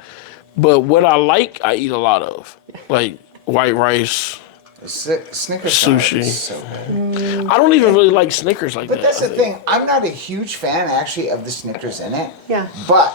But what I like, I eat a lot of, like white rice. Snicker salad Sushi. is so good. I don't even really like Snickers like But that. that's the thing. I'm not a huge fan, actually, of the Snickers in it. Yeah. But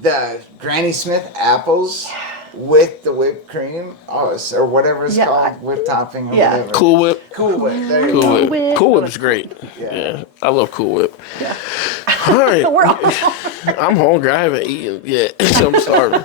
the Granny Smith apples with the whipped cream, or whatever it's Yeah, called, whipped topping or Yeah. whatever. Cool Whip. Cool Whip. There you Cool go. Whip. Whip. Cool Whip is great. Yeah. Yeah, I love Cool Whip. Yeah. All right. We're all I'm hungry. I haven't eaten yet. I'm starving.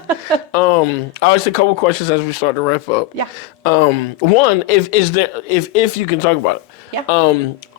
I always a couple questions as we start to wrap up. Yeah. One, if you can talk about it. Yeah.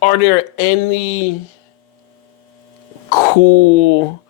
Are there any cool,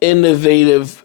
innovative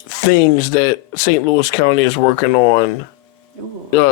things that St. Louis County is working on?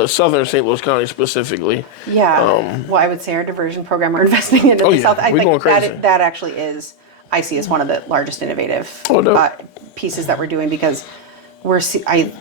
Southern St. Louis County specifically. Yeah. Well, I would say our diversion program we're investing in Oh, the yeah. South. I We're think going crazy. that actually is, I see as one of the largest innovative no. pieces that we're doing because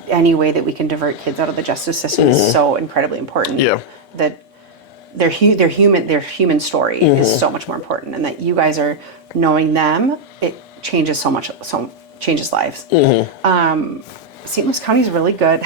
any way that we can divert kids out of the justice system is so incredibly important. Yeah. That their human story is so much more important, and that you guys are knowing them. It changes changes lives. St. Louis County is really good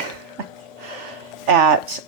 at.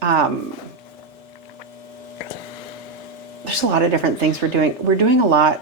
There's a lot of different things we're doing. We're doing a lot.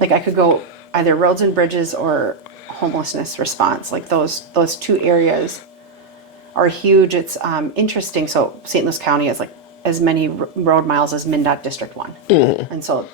Like I could go either roads and bridges or homelessness response. Like those two areas are huge. It's interesting. So St. Louis County has like as many road miles as MnDOT District 1. And so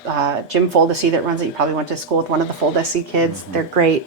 Jim Foldesy that runs it, you probably went to school with one of the Foldesy kids. They're great.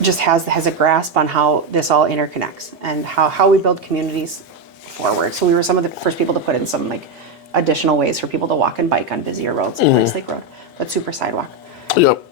Just has a grasp on how this all interconnects and how we build communities forward. So we were some of the first people to put in some like additional ways for people to walk and bike on busier roads, like Rice Lake Road, but super sidewalk. Yep.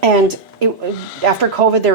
And after COVID, there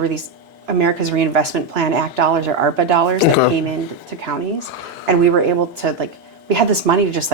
were these America's Reinvestment Plan Act dollars or ARPA dollars that came in to counties, and we were able to we had this money to just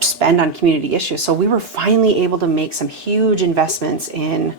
spend on community issues. So we were finally able to make some huge investments in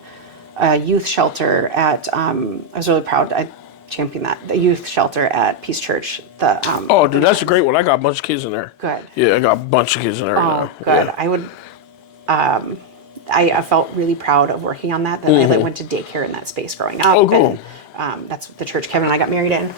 a youth shelter at. I was really proud. I championed that, the youth shelter at Peace Church. Oh, dude, that's a great one. I got a bunch of kids in there. Good. Yeah, I got a bunch of kids in there. Oh, good. Yeah. I would. I felt really proud of working on that. I went to daycare in that space growing up. Oh, cool. And, that's the church Kevin and I got married in.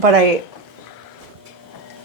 But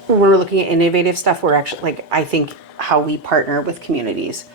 when we're looking at innovative stuff, we're actually I think how we partner with communities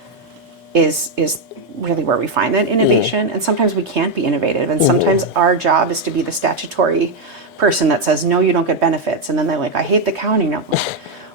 is really where we find that innovation. And sometimes we can't be innovative, and sometimes our job is to be the statutory person that says no, you don't get benefits, and then they're like, I hate the county. No,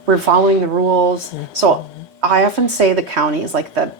we're following the rules. So I often say the county is like the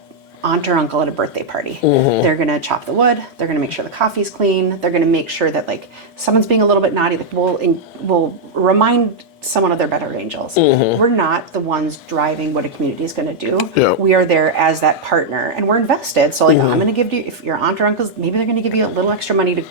aunt or uncle at a birthday party. They're going to chop the wood. They're going to make sure the coffee's clean. They're going to make sure that someone's being a little bit naughty. We'll remind someone of their better angels. We're not the ones driving what a community is going to do. Yeah. We are there as that partner, and we're invested. So I'm going to give you, if your aunt or uncles, maybe they're going to give you a little extra money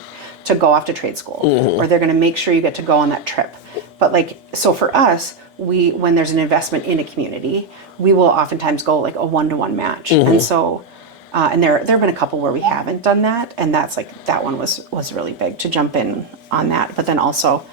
to go off to trade school, or they're going to make sure you get to go on that trip. But so for us, when there's an investment in a community, we will oftentimes go a 1-to-1 match. And so, and there have been a couple where we haven't done that, and that's that one was really big to jump in on that. But then also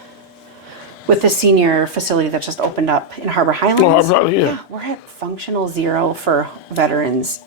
with the senior facility that just opened up in Harbor Highlands, we're at functional zero for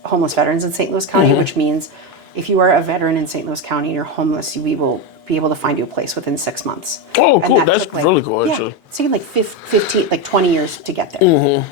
homeless veterans in St. Louis County, which means if you are a veteran in St. Louis County and you're homeless, we will be able to find you a place within 6 months. Oh, cool. That's really cool, actually. Yeah, it's taken 15, 20 years to get there.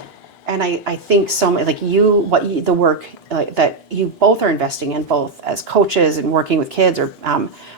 And I think so much, the work that you both are investing in, both as coaches and working with kids or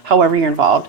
however you're involved,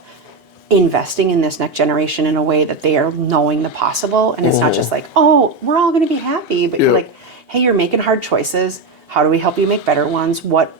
investing in this next generation in a way that they are knowing the possible. And it's not just oh, we're all going to be happy, but you're hey, you're making hard choices. How do we help you make better ones? What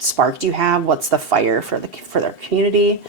spark do you have? What's the fire for their community?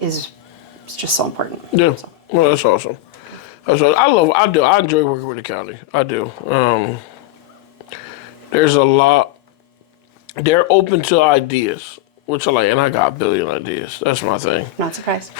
Is just so important. Yeah. So. Well, that's awesome. I enjoy working with the county. I do. There's a lot. They're open to ideas, which I like, and I got a billion ideas. That's my thing. Not surprised.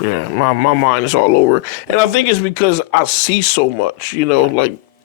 Yeah, my mind is all over. And I think it's because I see so much,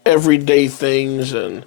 everyday things, and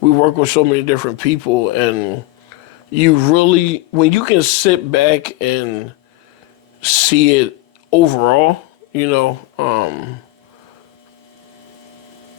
we work with so many different people, and when you can sit back and see it overall,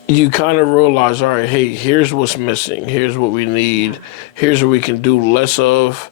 you kind of realize, all right, hey, here's what's missing. Here's what we need. Here's what we can do less of.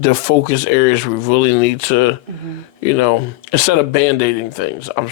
The focus areas we really need to, instead of band-aiding things. I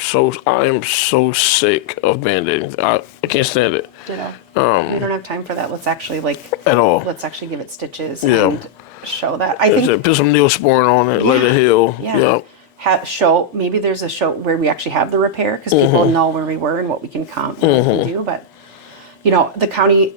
am so sick of band-aiding. I can't stand it. Ditto. We don't have time for that. Let's actually at all. Let's actually give it stitches and show that. I think put some Neosporin on it, let it heal. Yeah. Maybe there's a show where we actually have the repair because people know where we were and what we can do. But the county,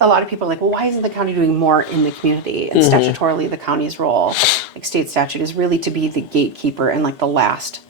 a lot of people are like, well, why isn't the county doing more in the community? And statutorily, the county's role, state statute, is really to be the gatekeeper and the last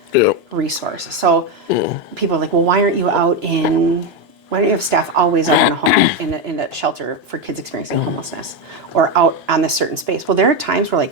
resource. So people are like, well, why don't you have staff always out in a home in a shelter for kids experiencing homelessness or out on this certain space? Well, there are times where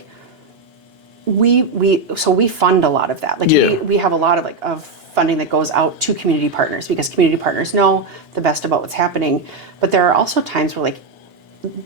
we fund a lot of that. We have a lot of funding that goes out to community partners because community partners know the best about what's happening. But there are also times where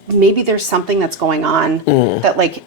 maybe there's something that's going on that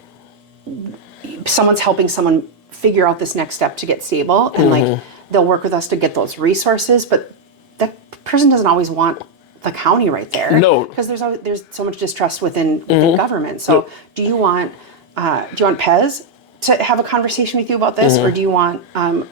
someone's helping someone figure out this next step to get stable, and they'll work with us to get those resources. But that person doesn't always want the county right there. No, because there's so much distrust within government. So do you want Pez to have a conversation with you about this, or do you want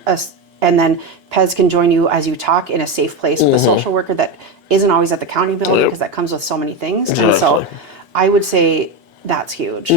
us? And then Pez can join you as you talk in a safe place with a social worker that isn't always at the county building because that comes with so many things. Exactly. And so I would say that's huge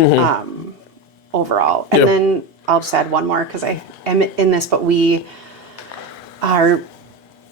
overall. And then I'll just add one more because I am in this, but we are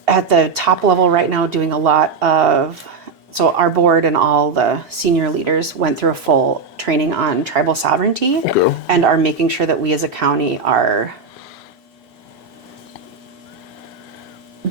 at the top level right now doing a lot of, so our board and all the senior leaders went through a full training on tribal sovereignty and are making sure that we as a county are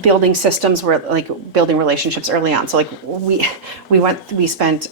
building systems where like building relationships early on. So like we spent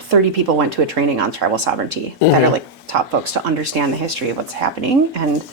30 people went to a training on tribal sovereignty that are like top folks to understand the history of what's happening. And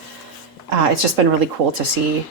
it's just been really cool to see.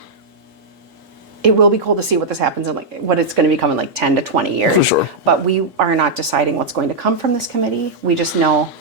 It will be cool to see what this happens in like what it's going to become in like 10 to 20 years. For sure. But we are not deciding what's going to come from this committee. We just know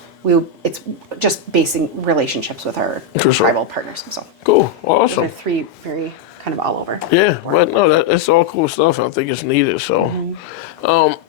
it's just basing relationships with our tribal partners. So cool. Awesome. those are three very kind of all over. Yeah, but no, that's all cool stuff. I think it's needed. So,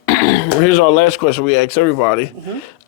here's our last question we ask everybody.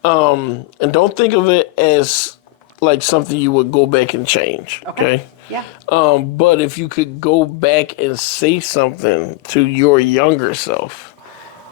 And don't think of it as like something you would go back and change. Okay. Yeah. But if you could go back and say something to your younger self,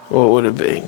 what would it be?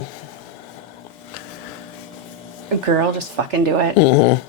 Girl, just fucking do it.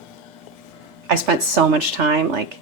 I spent so much time like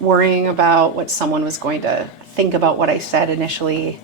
worrying about what someone was going to think about what I said initially.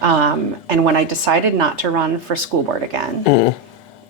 And when I decided not to run for school board again,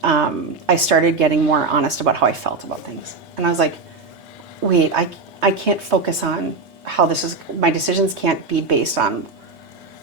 I started getting more honest about how I felt about things. And I was like, wait, I can't focus on how this is, my decisions can't be based on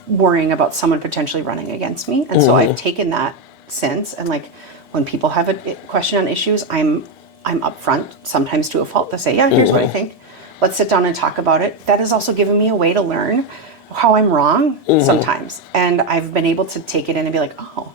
worrying about someone potentially running against me. And so I've taken that since, and like when people have a question on issues, I'm upfront, sometimes to a fault, to say, yeah, here's what I think. Let's sit down and talk about it. That has also given me a way to learn how I'm wrong sometimes. And I've been able to take it in and be like, oh,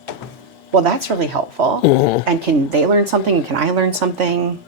well, that's really helpful. And can they learn something? And can I learn something?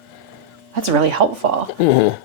That's really helpful.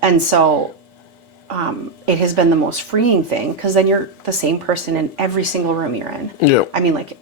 And so it has been the most freeing thing, because then you're the same person in every single room you're in. Yeah. I mean, like,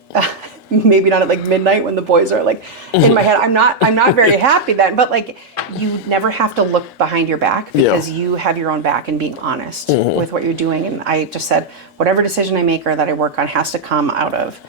maybe not at like midnight when the boys are like in my head. I'm not very happy then, but like you never have to look behind your back, because you have your own back, and being honest with what you're doing. And I just said, whatever decision I make or that I work on has to come out of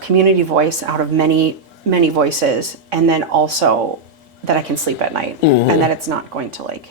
community voice, out of many, many voices, and then also that I can sleep at night, and that it's not going to like,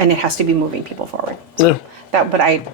and it has to be moving people forward. So but I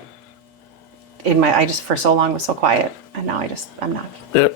just for so long was so quiet, and now I'm not. Yeah,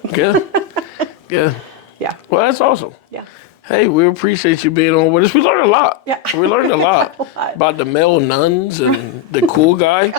yeah. Yeah. Well, that's awesome. Yeah. Hey, we appreciate you being on with us. We learned a lot. Yeah. We learned a lot about the male nuns and the cool guy.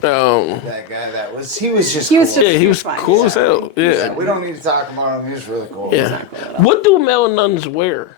That guy, he was just He cool. was just- Yeah, he was fine. cool as hell. Yeah. We don't need to talk about him. He was really cool. Yeah. What do male nuns wear?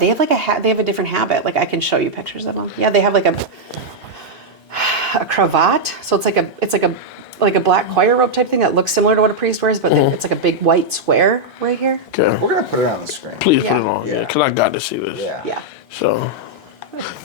They have like they have a different habit. Like I can show you pictures of them. Yeah, they have like a cravat. So it's like a black choir robe type thing that looks similar to what a priest wears, but it's like a big white square right here. Okay. We're gonna put it on the screen. Please put Yeah. it on. Yeah, because I got to see this. Yeah. Yeah. So,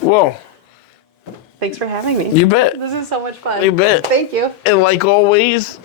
well, Thanks for having me. you bet. This is so much fun. You bet. Thank you. And like always,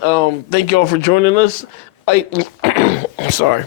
thank y'all for joining us. Sorry.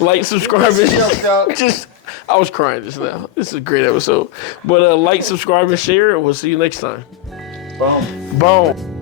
Like, subscribe, and just I was crying just now. This is a great episode. But like, subscribe, and share, and we'll see you next time. Boom. Boom.